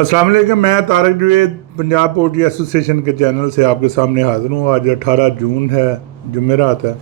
अस्सलाम वालेकुम। मैं तारक जुवेद पंजाब पोल्ट्री एसोसिएशन के चैनल से आपके सामने हाज़िर हूँ। आज 18 जून है, जुमेरात है,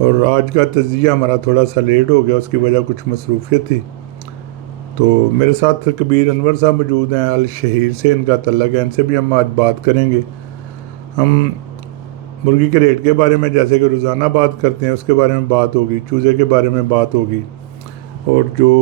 और आज का तज़िया हमारा थोड़ा सा लेट हो गया। उसकी वजह कुछ मसरूफियत थी। तो मेरे साथ कबीर अनवर साहब मौजूद हैं, अल शहीर से इनका तल्लक है। इनसे भी हम आज बात करेंगे। हम मुर्गी के रेट के बारे में जैसे कि रोज़ाना बात करते हैं उसके बारे में बात होगी, चूज़े के बारे में बात होगी, और जो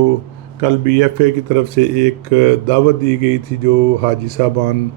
कल BFA की तरफ से एक दावत दी गई थी जो हाजी साहबान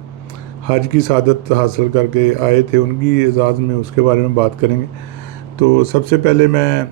हज की सादत हासिल करके आए थे उनकी एजाज़ में, उसके बारे में बात करेंगे। तो सबसे पहले मैं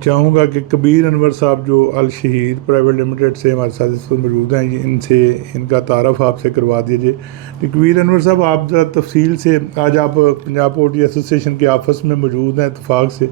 चाहूँगा कि कबीर अनवर साहब जो अल शहीर प्राइवेट लिमिटेड से हमारे साथ इस वक्त मौजूद हैं, इनसे इनका तारफ़ आपसे करवा दीजिए। तो कबीर अनवर साहब, आप ज़रा तफसील से, आज आप पंजाब पोल्ट्री एसोसिएशन के ऑफिस में मौजूद हैं इत्तफाक से,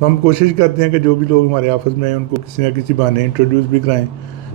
तो हम कोशिश करते हैं कि जो भी लोग हमारे ऑफिस में हैं उनको किसी न किसी बहाने इंट्रोड्यूस भी कराएं,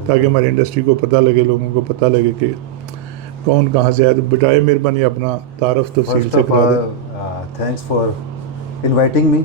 ताकि हमारी इंडस्ट्री को पता लगे, लोगों को पता लगे कि कौन कहाँ से आए। तो बजाय मेहरबानी अपना तारफ़ तफसील से करा दें। Thanks for inviting me.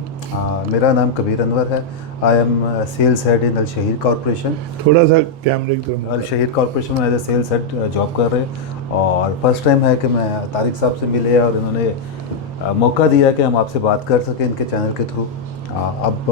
मेरा नाम कबीर अनवर है। I am sales head in Al Shaheer corporation. थोड़ा सा कैमरे की तरफ। अल शहीर कॉरपोरेशन में as a sales head job कर रहे हैं, और फर्स्ट टाइम है कि मैं तारिक साहब से मिले और इन्होंने मौका दिया कि हम आपसे बात कर सकें इनके चैनल के थ्रू। अब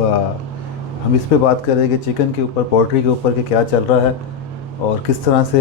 हम इस पे बात करेंगे चिकन के ऊपर, पोल्ट्री के ऊपर, कि क्या चल रहा है और किस तरह से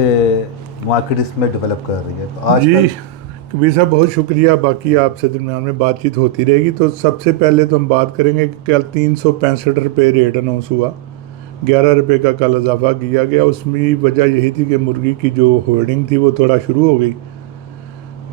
मार्केट इसमें डेवलप कर रही है। तो आज जी कबीर साहब, बहुत शुक्रिया। बाकी आपसे दरमियान में बातचीत होती रहेगी। तो सबसे पहले तो हम बात करेंगे कि कल 365 रुपये रेट अनाउंस हुआ, 11 रुपये का कल इजाफा किया गया। उसमें वजह यही थी कि मुर्गी की जो होल्डिंग थी वो थोड़ा शुरू हो गई,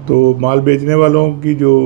तो माल बेचने वालों की जो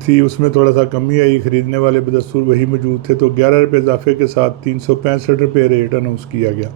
थी उसमें थोड़ा सा कमी आई, ख़रीदने वाले बदस्तूर वही मौजूद थे। तो 11 रुपये इजाफे के साथ 365 रुपये रेट अनाउंस किया गया।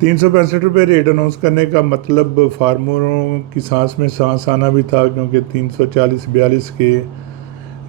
365 रुपये रेट अनाउंस करने का मतलब फार्मरों की सांस में सांस आना भी था, क्योंकि 340-42 के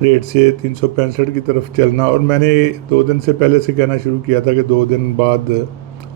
रेट से 365 की तरफ चलना। और मैंने 2 दिन से पहले से कहना शुरू किया था कि 2 दिन बाद,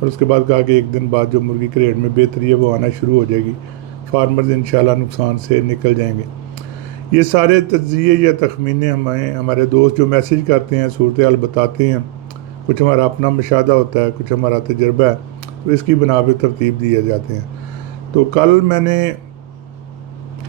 और उसके बाद कहा कि 1 दिन बाद जो मुर्गी के रेट में बेहतरी है वो आना शुरू हो जाएगी, फार्मर्स इंशाल्लाह नुकसान से निकल जाएंगे। ये सारे तज्जिए या तखमीने हमें हमारे दोस्त जो मैसेज करते हैं, सूरत हाल बताते हैं, कुछ हमारा अपना मुशाहदा होता है, कुछ हमारा तजर्बा है, तो इसकी बना पर तरतीब दिए जाते हैं। तो कल मैंने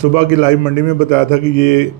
सुबह की लाइव मंडी में बताया था कि ये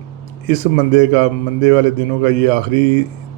इस मंदे वाले दिनों का ये आखिरी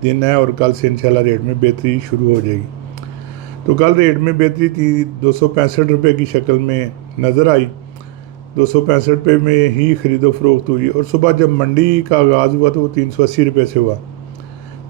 दिन है, और कल से इंशाल्लाह रेट में बेहतरी शुरू हो जाएगी। तो कल रेट में बेहतरी थी 265 रुपये की शक्ल में नज़र आई। 265 रुपये में ही ख़रीदो फरोख्त हुई, और सुबह जब मंडी का आगाज़ हुआ तो वो 380 रुपये से हुआ।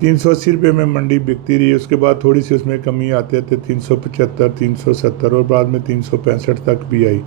380 रुपये में मंडी बिकती रही। उसके बाद थोड़ी सी उसमें कमी आते थे, 375, 370, और बाद में 365 तक भी आई।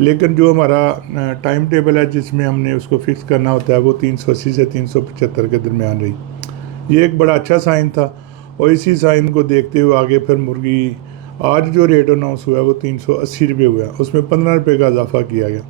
लेकिन जो हमारा टाइम टेबल है जिसमें हमने उसको फ़िक्स करना होता है वो 380 से 375 के दरमियान रही। ये एक बड़ा अच्छा साइन था, और इसी साइन को देखते हुए आगे फिर मुर्गी आज जो रेट अनाउंस हुआ है वो 380 रुपये हुआ है, उसमें 15 रुपये का इजाफा किया गया।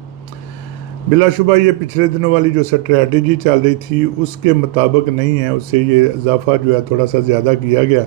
बिलाशुबा ये पिछले दिनों वाली जो स्ट्रैटेजी चल रही थी उसके मुताबिक नहीं है, उससे ये इजाफा जो है थोड़ा सा ज़्यादा किया गया,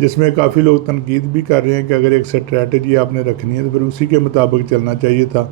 जिसमें काफ़ी लोग तनकीद भी कर रहे हैं कि अगर एक स्ट्रैटेजी आपने रखनी है तो फिर उसी के मुताबिक चलना चाहिए था।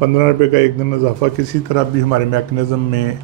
15 रुपये का 1 दिन इजाफा किसी तरह भी हमारे मैकेनिज़्म में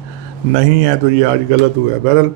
नहीं है, तो ये आज गलत हुआ है। बहरहाल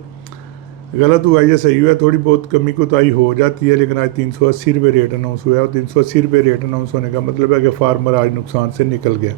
गलत हुआ, ये सही हुआ, थोड़ी बहुत कमी कोताही हो जाती है, लेकिन आज 380 रुपये रेट अनाउंस हुआ है, और 380 रुपये रेट अनाउंस होने का मतलब है कि फार्मर आज नुकसान से निकल गया।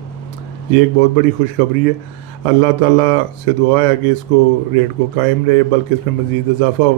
ये एक बहुत बड़ी खुशखबरी है। अल्लाह ताला से दुआ है कि इसको रेट को कायम रहे, बल्कि इसमें मज़ीद इजाफा हो,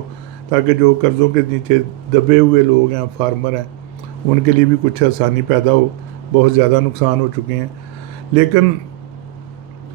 ताकि जो कर्ज़ों के नीचे दबे हुए लोग हैं, फार्मर हैं, उनके लिए भी कुछ आसानी पैदा हो। बहुत ज़्यादा नुकसान हो चुके हैं। लेकिन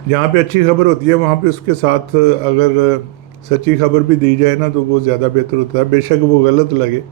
जहाँ पे अच्छी खबर होती है वहाँ पे उसके साथ अगर सच्ची खबर भी दी जाए ना तो वो ज़्यादा बेहतर होता है। बेशक वो गलत लगे,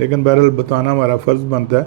लेकिन बहरहाल बताना हमारा फ़र्ज़ बनता है।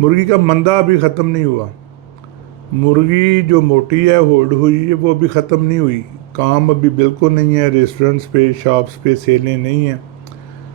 मुर्गी का मंदा अभी ख़त्म नहीं हुआ। मुर्गी जो मोटी है, होल्ड हुई है, वो अभी ख़त्म नहीं हुई। काम अभी बिल्कुल नहीं है। रेस्टोरेंट्स पे, शॉप्स पे सेलें नहीं हैं।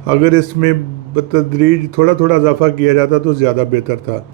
अगर इसमें बतदरीज थोड़ा थोड़ा इजाफा किया जाता तो ज़्यादा बेहतर था।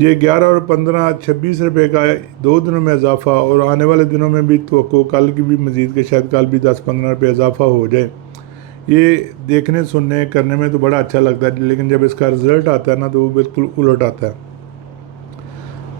ये 11 और 15, 26 रुपये का 2 दिनों में इजाफा, और आने वाले दिनों में भी तो कल की भी मज़ीद के शायद कल भी 10-15 रुपये इजाफा हो जाए। ये देखने, सुनने, करने में तो बड़ा अच्छा लगता है, लेकिन जब इसका रिज़ल्ट आता है ना तो वो बिल्कुल उलट आता है।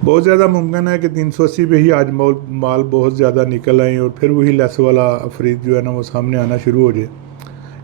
बहुत ज़्यादा मुमकिन है कि 380 पे ही आज माल बहुत ज़्यादा निकल आए, और फिर वही लेस वाला अफरीद जो है ना वो सामने आना शुरू हो जाए,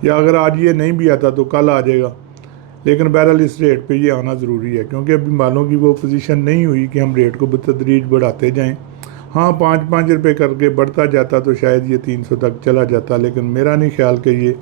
या अगर आज ये नहीं भी आता तो कल आ जाएगा। लेकिन बहरहाल इस रेट पे ये आना ज़रूरी है, क्योंकि अभी मालों की वो पोजीशन नहीं हुई कि हम रेट को बतदरीज बढ़ाते जाएं। हाँ, 5-5 रुपये करके बढ़ता जाता तो शायद ये 300 तक चला जाता, लेकिन मेरा नहीं ख्याल कि ये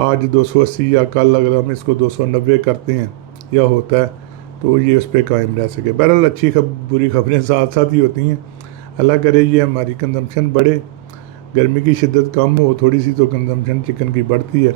आज 280 या कल अगर हम इसको 290 करते हैं या होता है तो ये उस पर कायम रह सके। बहरहाल अच्छी बुरी खबरें साथ साथ ही होती हैं। अल्लाह करे ये हमारी कंजम्पशन बढ़े, गर्मी की शिद्दत कम हो थोड़ी सी तो कंजम्पशन चिकन की बढ़ती है।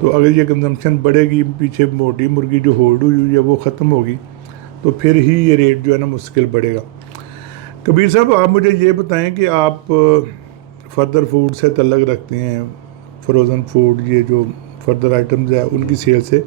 तो अगर ये कंजम्पशन बढ़ेगी, पीछे मोटी मुर्गी जो होल्ड हुई है वो ख़त्म होगी, तो फिर ही ये रेट जो है ना मुश्किल बढ़ेगा। कबीर साहब, आप मुझे ये बताएं कि आप फर्दर फूड से तल्लक रखते हैं, फ्रोज़न फूड, ये जो फर्दर आइटम्स है उनकी सेल से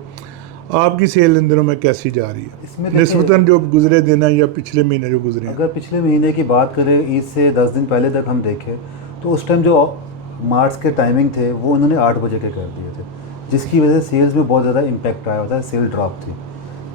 आपकी सेल इन दिनों में कैसी जा रही है इसमें निस्बतन जो गुजरे दिन है या पिछले महीने जो गुजरे हैं? अगर पिछले महीने की बात करें, ईद से 10 दिन पहले तक हम देखें तो उस टाइम जो मार्च के टाइमिंग थे वो उन्होंने 8 बजे के कर दिए थे, जिसकी वजह से सेल्स में बहुत ज़्यादा इम्पैक्ट आया होता है, सेल ड्रॉप थी।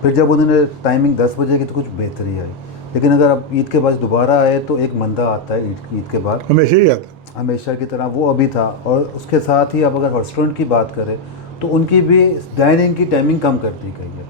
फिर जब उन्होंने टाइमिंग 10 बजे की तो कुछ बेहतरी आई, लेकिन अगर अब ईद के बाद दोबारा आए तो एक मंदा आता है ईद के बाद, हमेशा ही आता। हमेशा की तरह वो अभी था। और उसके साथ ही अब अगर रेस्टोरेंट की बात करें तो उनकी भी डाइनिंग की टाइमिंग कम कर दी गई है,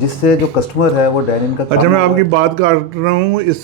जिससे जो कस्टमर है वो डाइनिंग का अच्छा, मैं आपकी बात काट रहा हूँ। इस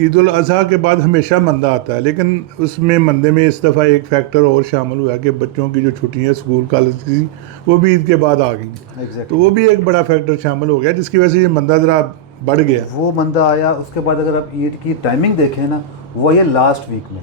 ईद उल अज़हा के बाद हमेशा मंदा आता है, लेकिन उसमें मंदे में इस दफ़ा एक फैक्टर और शामिल हुआ है कि बच्चों की जो छुट्टियाँ स्कूल कॉलेज की वो भी ईद के बाद आ गई। तो वो भी एक बड़ा फैक्टर शामिल हो गया, जिसकी वजह से ये मंदा ज़रा बढ़ गया। वो मंदा आया। उसके बाद अगर आप ईद की टाइमिंग देखें ना, वो ये लास्ट वीक में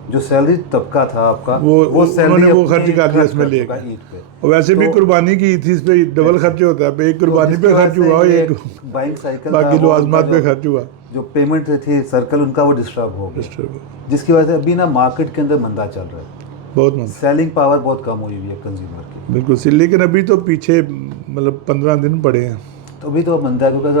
जो सैलरी तबका था आपका वो सैलरी वो खर्च कर दिया इसमें ले ईद पे। और वैसे भी कुर्बानी की थी, इस पे डबल खर्च होता है, एक कुर्बानी पे खर्च हुआ, एक बाइक साइकिल बाकी लवाजमात पे खर्च हुआ, जो पेमेंट थी सर्कल उनका वो डिस्टर्ब हो गया, जिसकी वजह से अभी ना मार्केट के अंदर मंदा चल रहा है, बहुत मंदा, सेलिंग पावर बहुत कम हुई हुई है कंज्यूमर की। बिल्कुल सी। लेकिन अभी तो पीछे मतलब 15 दिन पड़े हैं, तो अभी तो मंदा है। क्योंकि अगर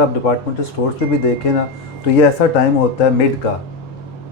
आप डिपार्टमेंटल स्टोर्स पे भी देखें ना तो ये ऐसा टाइम होता है मिड का,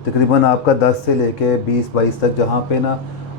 तकरीबन आपका 10 से लेके 20-22 तक, जहाँ पे ना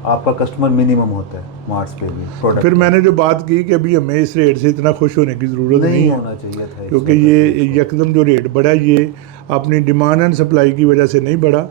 आपका कस्टमर मिनिमम होता है मार्च पे भी प्रोडक्ट। फिर मैंने जो बात की कि अभी हमें इस रेट से इतना खुश होने की ज़रूरत नहीं होना चाहिए था, क्योंकि ये यकदम जो रेट बढ़ा ये अपनी डिमांड एंड सप्लाई की वजह से नहीं बढ़ा,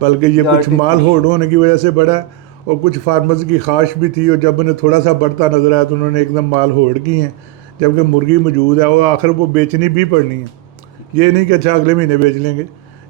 बल्कि ये कुछ माल होल्ड होने की वजह से बढ़ा, और कुछ फार्मर्स की ख्वाहिश भी थी, और जब उन्हें थोड़ा सा बढ़ता नज़र आया तो उन्होंने एकदम माल होल्ड किए हैं, जबकि मुर्गी मौजूद है और आखिर वो बेचनी भी पड़नी है। ये नहीं कि अच्छा अगले महीने बेच लेंगे,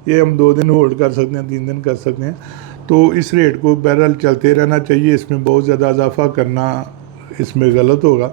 ये हम 2 दिन होल्ड कर सकते हैं, 3 दिन कर सकते हैं। तो इस रेट को बहरहाल चलते रहना चाहिए, इसमें बहुत ज़्यादा इजाफा करना इसमें गलत होगा।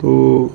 तो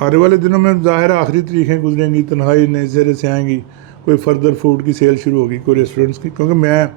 आने वाले दिनों में ज़ाहिर आखिरी तारीखें गुजरेंगी, तनहाई नए सिरे से आएंगी, कोई फर्दर फूड की सेल शुरू होगी, कोई रेस्टोरेंट्स की, क्योंकि मैं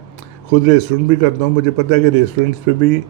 खुद रेस्टोरेंट भी करता हूँ, मुझे पता है कि रेस्टोरेंट्स पे भी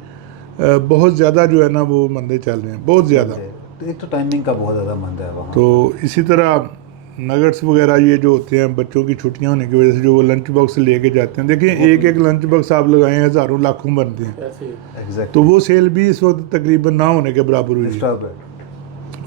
बहुत ज़्यादा जो है ना वो मंदे चल रहे हैं, बहुत ज़्यादा। तो एक तो टाइमिंग का बहुत ज़्यादा मंदा है वहाँ। तो इसी तरह नगट्स वगैरह ये जो होते हैं बच्चों की छुट्टियां होने की वजह से जो वो लंच बॉक्स लेके जाते हैं, देखिए एक एक लंच बॉक्स आप लगाए हज़ारों लाखों बनते हैं, तो वो सेल भी इस वक्त तकरीबन ना होने के बराबर हुई है।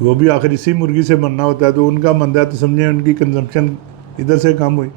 वो भी आखिर इसी मुर्गी से बनना होता है, तो उनका मंदा है, तो समझें उनकी कंजम्पशन इधर से कम हुई।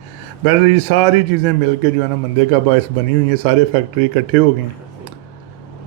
बहरहाल ये सारी चीज़ें मिल के जो है ना मंदे का बायस बनी हुई हैं, सारे फैक्ट्री इकट्ठे हो गए हैं।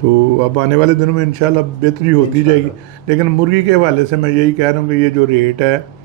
तो अब आने वाले दिनों में इंशाल्लाह बेहतरी होती जाएगी। लेकिन मुर्गी के हवाले से मैं यही कह रहा हूँ कि ये जो रेट है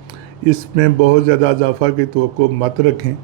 इसमें बहुत ज़्यादा इजाफा की तवक्को मत रखें,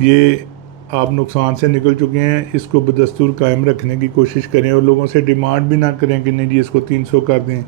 ये आप नुकसान से निकल चुके हैं, इसको बदस्तूर कायम रखने की कोशिश करें, और लोगों से डिमांड भी ना करें कि नहीं जी इसको 300 कर दें,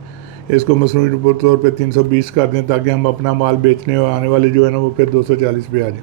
इसको मसनूई तौर पे 320 कर दें, ताकि हम अपना माल बेचने और आने वाले जो है ना वो फिर 240 पे आ जाए।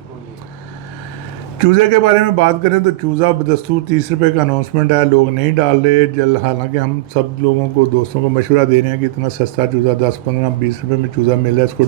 चूज़े के बारे में बात करें तो चूज़ा बदस्तूर 30 रुपये का अनाउंसमेंट है, लोग नहीं डाल रहे, हालांकि हम सब लोगों को, दोस्तों को मशवरा दे रहे हैं कि इतना सस्ता चूज़ा 10, 15, 20 रुपये में चूज़ा मिल रहा है, इसको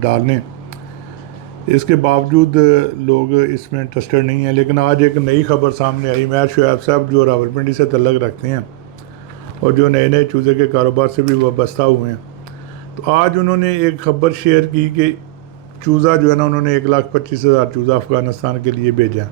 डाल लें। इसके बावजूद लोग इसमें इंटरेस्टेड नहीं है। लेकिन आज एक नई खबर सामने आई, मैं शुएब साहब जो रावलपिंडी से तल्लक रखते हैं और जो नए नए चूज़े के कारोबार से भी वाबस्ता हुए हैं, तो आज उन्होंने एक ख़बर शेयर की कि चूज़ा जो है ना उन्होंने 1,25,000 चूज़ा अफ़गानिस्तान के लिए भेजा।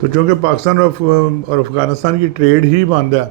तो चूँकि पाकिस्तान और अफ़गानिस्तान की ट्रेड ही बंद है,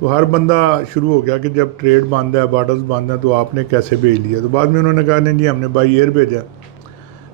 तो हर बंदा शुरू हो गया कि जब ट्रेड बंद है, बॉर्डर्स बंद हैं, तो आपने कैसे भेज लिया। तो बाद में उन्होंने कहा नहीं जी हमने बाई एयर भेजा।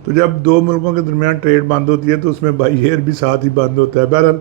तो जब दो मुल्कों के दरमियान ट्रेड बंद होती है तो उसमें बाई एयर भी साथ ही बंद होता है। बहरहाल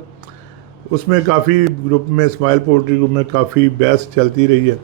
उसमें काफ़ी ग्रुप में, इस्माइल पोल्ट्री ग्रुप में काफ़ी बहस चलती रही है,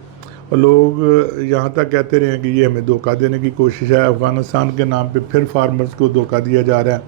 और लोग यहाँ तक कहते रहे हैं कि ये हमें धोखा देने की कोशिश है, अफ़गानिस्तान के नाम पे फिर फार्मर्स को धोखा दिया जा रहा है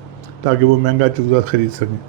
ताकि वो महंगा चूज़ा ख़रीद सकें।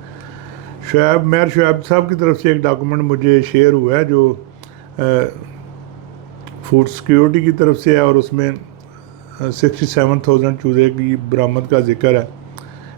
शुएब साहब की तरफ से एक डॉक्यूमेंट मुझे शेयर हुआ है जो फूड सिक्योरिटी की तरफ से है और उसमें 67,000 चूज़े की बरामद का जिक्र है,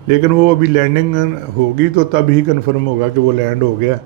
लेकिन वो अभी लैंडिंग होगी तो तब ही कंफर्म होगा कि वो लैंड हो गया।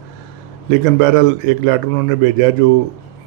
लेकिन बहरहाल एक लेटर उन्होंने भेजा है जो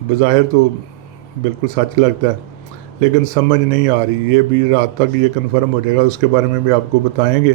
बज़ाहिर तो बिल्कुल सच लगता है, लेकिन समझ नहीं आ रही। ये भी रात तक ये कंफर्म हो जाएगा, उसके बारे में भी आपको बताएंगे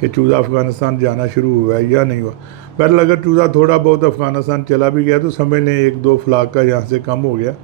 कि चूज़ा अफ़गानिस्तान जाना शुरू हुआ है या नहीं हुआ। बहरहाल अगर चूज़ा थोड़ा बहुत अफ़गानिस्तान चला भी गया तो समझ लें 1-2 फ्लाक का यहाँ से कम हो गया।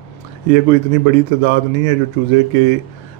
ये कोई इतनी बड़ी तादाद नहीं है जो चूज़े के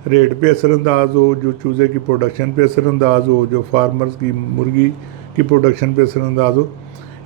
रेट पे असरअंदाज हो, जो चूज़े की प्रोडक्शन पे असरअंदाज हो, जो फार्मर्स की मुर्गी की प्रोडक्शन पे असरअंदाज हो।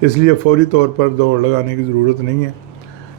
इसलिए फौरी तौर पर दौड़ लगाने की ज़रूरत नहीं है।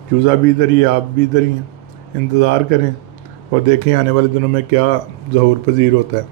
चूज़ा भी इधर ही है, आप भी इधर ही हैं, इंतज़ार करें और देखें आने वाले दिनों में क्या ज़हूर पजीर होता है।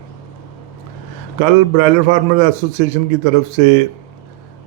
कल ब्रायलर फार्मर एसोसिएशन की तरफ से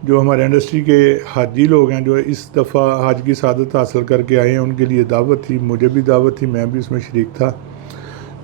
जो हमारे इंडस्ट्री के हाजी लोग हैं जो इस दफ़ा हज की सादत हासिल करके आए हैं, उनके लिए दावत थी, मुझे भी दावत थी, मैं भी उसमें शरीक था।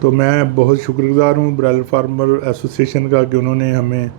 तो मैं बहुत शुक्रगुज़ार हूँ ब्रायलर फार्मर एसोसिएशन का कि उन्होंने हमें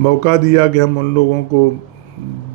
मौका दिया कि हम उन लोगों को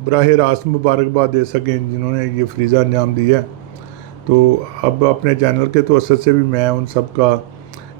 बराह रास्त मुबारकबाद दे सकें जिन्होंने ये फरीज़ा अंजाम दिया। तो अब अपने चैनल के तवस्सुत से भी मैं उन सब का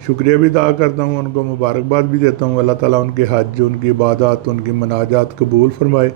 शुक्रिया भी अदा करता हूँ, उनको मुबारकबाद भी देता हूँ। अल्लाह ताला उनके हज, उनकी इबादत, उनकी मनाजात कबूल फरमाए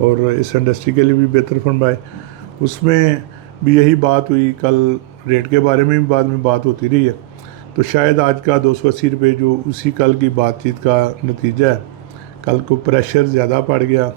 और इस इंडस्ट्री के लिए भी बेहतर फरमाए। उसमें भी यही बात हुई, कल रेट के बारे में भी बाद में बात होती रही है। तो शायद आज का 280 रुपये जो उसी कल की बातचीत का नतीजा है। कल को प्रेशर ज़्यादा पड़ गया,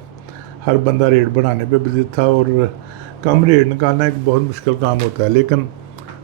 हर बंदा रेट बढ़ाने पे बिजी था और कम रेट निकालना एक बहुत मुश्किल काम होता है। लेकिन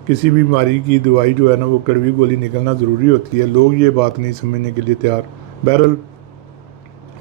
किसी भी बीमारी की दवाई जो है ना वो कड़वी गोली निकलना ज़रूरी होती है। लोग ये बात नहीं समझने के लिए तैयार। बहरहाल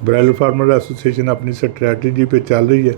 ब्रायलर फार्मर एसोसिएशन अपनी स्ट्रैटेजी पे चल रही है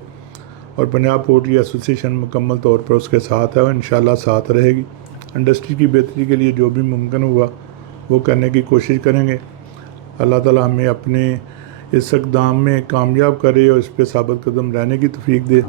और पंजाब पोल्ट्री एसोसिएशन मुकम्मल तौर पर उसके साथ है और इंशाल्लाह साथ रहेगी। इंडस्ट्री की बेहतरी के लिए जो भी मुमकिन हुआ वो करने की कोशिश करेंगे। अल्लाह ताला हमें अपने इस इक़दाम में कामयाब करे और इस पर साबित कदम रहने की तौफीक दे।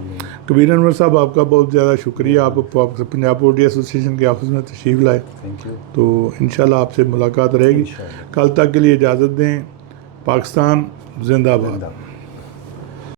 कबीर अनवर साहब, आपका बहुत ज़्यादा शुक्रिया, आप पंजाब पोल्ट्री एसोसिएशन के ऑफिस में तशरीफ़ लाए। Thank you. तो इंशाल्लाह आपसे मुलाकात रहेगी। कल तक के लिए इजाज़त दें। पाकिस्तान जिंदाबाद।